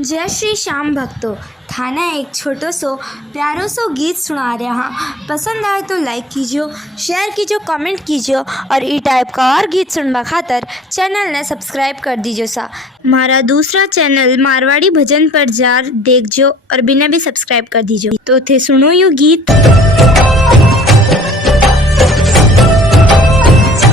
जय श्री श्याम भक्तों, थाना एक छोटो सो प्यारो सो गीत सुना रहे हाँ। पसंद आए तो लाइक कीजिए, शेयर कीजिए, कमेंट कीजिए और ई टाइप का और गीत सुनवा खातर चैनल ने सब्सक्राइब कर दीजिए सा। मारा दूसरा चैनल मारवाड़ी भजन पर जार देखजो और बिना भी सब्सक्राइब कर दीजिए। तो थे सुनो यू गीत।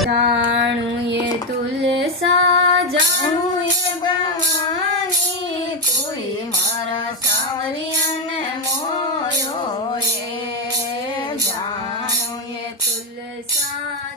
जाणू ये तुलसा जाणू ये भवानी तुई मारा सावरियन मोयो ये। जाणू ये तुलसा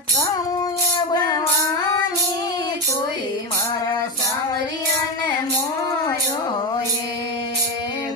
जाणू ये भवानी तुई मारा सावरियन मोयो ये।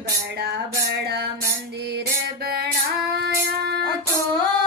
बड़ा बड़ा मंदिर बनाया तो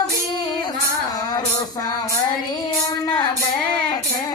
भी मारो सावरिया न बैठे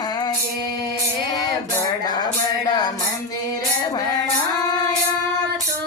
ये। बड़ा बड़ा मंदिर बनाया तो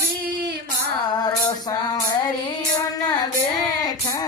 भी मारो सावरिया न बैठे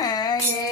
ये।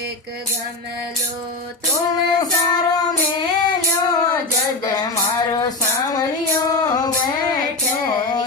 एक गमलो तुम सारो मेलो जद मारो सावरियो बैठे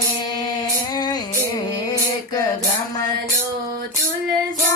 ये। एक गमलो तुलसा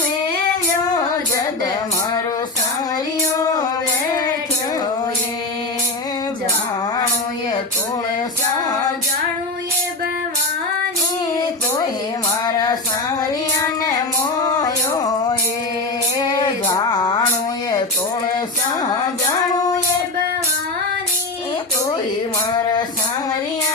मेलो जद मारो सावरियो बैठो ये। जाणू ये तुलसा जाणू ये भवानी तोय मारा सावरिया ने मोयो ये। जाणू ये तुलसा जाणू ये भवानी तोय मारा सावरिया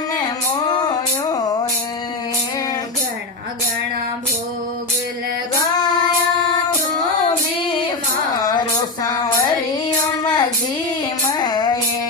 ने मोयो ये। घणा घणा भोग लगाया तो भी मारो सावरियो मजी मये।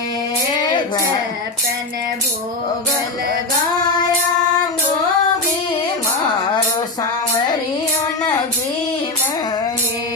छप्पन भोग लगाया तो भी मारो सावरियो नजी मये।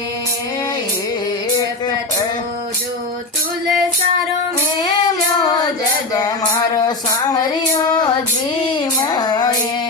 पतो जो तुलसारो मेलो जद मारो सावरियो जी मये।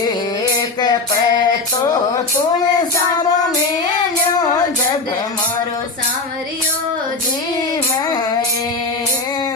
एक पैतो तुलसारो मेलो जद मारो सावरियो जी मये।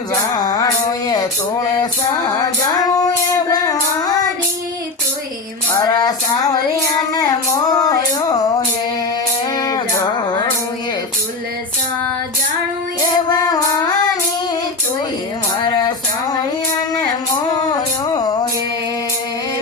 जाणू ये तुलसा जाणू ये भवानी तुई मारा सावरिया ने मोयो ये। जाणू ये तुलसा जाणू ये भवानी तुई मारा सावरिया ने मोयो ये।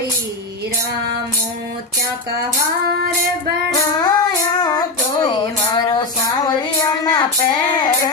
हीरा मोत्या का हार बनाया तोय मारो सावरिया ना पैर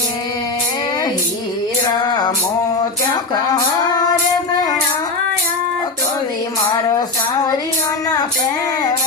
ये। हीरा मोत्या का हार बनाया तोय मारो सावरिया ना पैर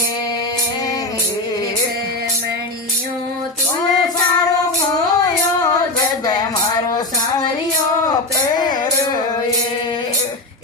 ये। मणियो तुम सारो मोयो जद मारो सावरियो पैर ये।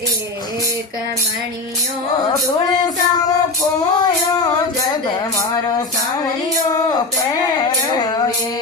एक मणियो तुलसा पोयो जद मारो सावरियो पैर ये।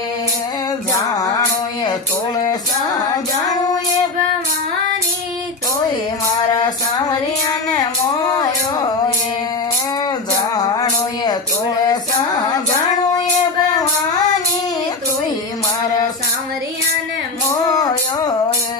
जाणू ये तुलसा जाणू ये भवानी तोय मारा सावरिया ने मोयो ये। जाणू ये तुलसा जाणू ये भवानी तोय मारा सावरिया ने मोयो ये।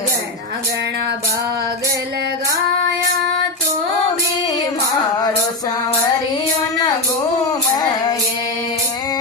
घना घना बाग लगाया तो भी मारो सावरियो न घूमये।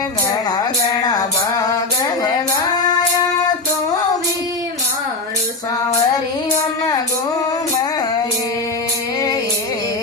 घना घना बाग लगाया तो भी मारो सावरियो न घूमये।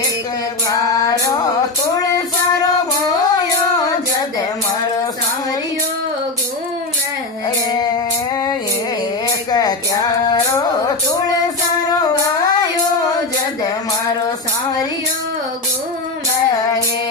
एक बारो तुलसारो मोयो जद मारो सावरियो घूमये। एक क्यारो तुलसारो आयो जद मारो सावरियो घूमये।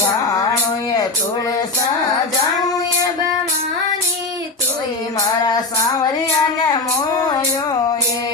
जाणू ये तुलसा जाणू ये भवानी तोय मारा सावरिया ने मोयो ये।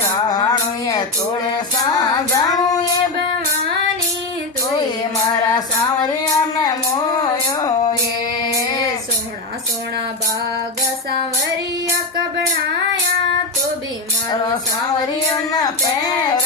जाणू ये तुलसा जाणू ये भवानी तोय मारा सावरिया ने मोयो ये। सोना सोना बाग सावरिया का बनाया तो भी मारो सावरियो न पैर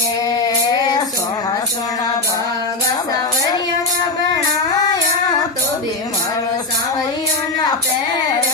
ये। सोना सोना बाग सावरिया का बनाया तो भी मारो सावरियो न पैर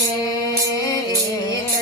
ये।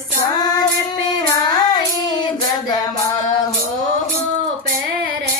સાન પીરાઈ જદમાં ગોગો પહેરે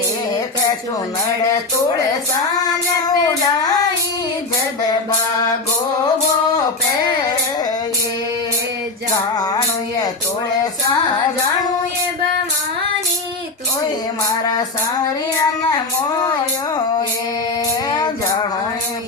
એક ચુનડ તુળસાન પીરાઈ જદમાં ગોગો પહેરે જાણું એ તુળસા જાણું એ બમાની તુય મારા સારિયાના મોયો એ જાણો એ